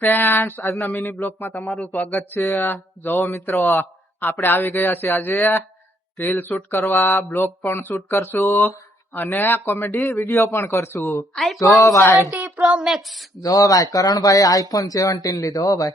Friends, આજના mini બ્લોગમાં તમારું સ્વાગત છે. જો મિત્રો, આપણે આવી ગયા છે આજે રીલ શૂટ કરવા, બ્લોગ પણ શૂટ કરશું અને કોમેડી વિડીયો પણ કરશું. જો ભાઈ, જો ભાઈ, કરણભાઈ આઈફોન 17 લીધો. હો ભાઈ,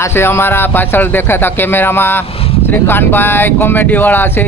આ છે અમારા પાછળ દેખાતા કેમેરામાં શ્રીકાંતભાઈ, કોમેડી વાળા છે.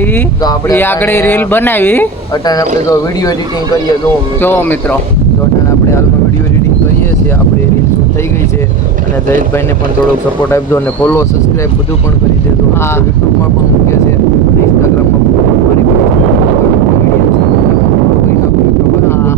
ઈ આગળ રીલ બનાવી. અટાણે આપણે જો વિડીયો એડિટિંગ કરીએ. જો મિત્રો, અટાણે આપણે હાલમાં વિડીયો એડિટિંગ કરીએ છીએ. આપણે રીલ શૂટ થઈ ગઈ છે અને જયેશભાઈને પણ થોડોક સપોર્ટ આપજો અને ફોલો સબસ્ક્રાઇબ બધું પણ કરી દેજો. હા, યુટ્યુબમાં પણ મૂકે છે અને ઇન્સ્ટાગ્રામમાં પણ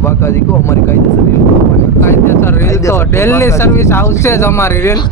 બાકાજી કહો અમારી કાયદેસર રીલ તો ડેલી સર્વિસ આવશે જ. અમારી રીલ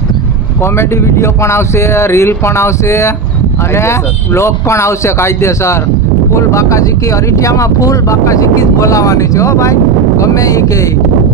કોમેડી વિડીયો પણ આવશે, રીલ પણ આવશે અને બ્લોગ પણ આવશે કાયદેસર. ફૂલ બાકાજીકી અરીઠિયામાં ફૂલ બાકાજીકી જ બોલાવાની છે. હો ભાઈ, ગમે એ કહે,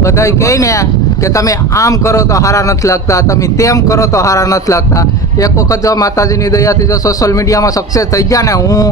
બધા કહે ને કે તમે આમ કરો તો સારા નથી લાગતા, તમે તેમ કરો તો સારા નથી લાગતા. એક વખત જો માતાજીની દયાથી જો સોશિયલ મીડિયામાં સક્સેસ થઈ ગયા ને, હું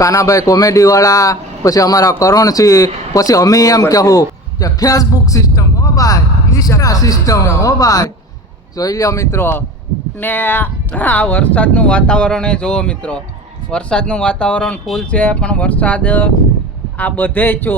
કાનાભાઈ કોમેડી વાળા, પછી અમારા કરણસિંહ, પછી અમે એમ કહેવું કે ફેસબુક સિસ્ટમ. હો ભાઈ, ઇન્સ્ટા સિસ્ટમ. હો ભાઈ, જોઈ લો મિત્રો. ને આ વરસાદનું વાતાવરણ એ જોવો મિત્રો, વરસાદનું વાતાવરણ ફૂલ છે. પણ વરસાદ આ બધે છો,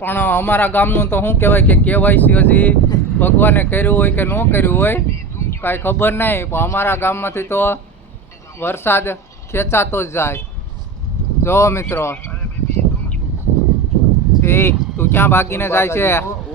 પણ અમારા ગામનું તો શું કહેવાય કે KYC હજી ભગવાને કર્યું હોય કે ન કર્યું હોય કાંઈ ખબર નહીં, પણ અમારા ગામમાંથી તો વરસાદ ખેંચાતો જ જાય. જો મિત્રો, તું ક્યાં ભાગીને જાય છે?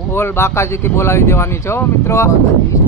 બોલ, બાકાજીથી બોલાવી દેવાની છે. હો મિત્રો,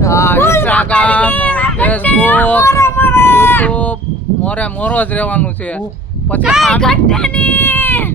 હા, ઇન્સ્ટાગ્રામ, ફેસબુક, યુટ્યુબ મોરે મોરો જ રહેવાનું છે.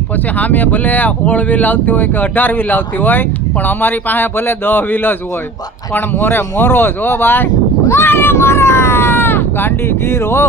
પછી સામે ભલે 16 વ્હીલ આવતી હોય કે 18 વ્હીલ આવતી હોય, પણ અમારી પાસે ભલે 10 વ્હીલ જ હોય, પણ મોરે મોરો જ. હો ભાઈ, ગાંડી ગીર. હો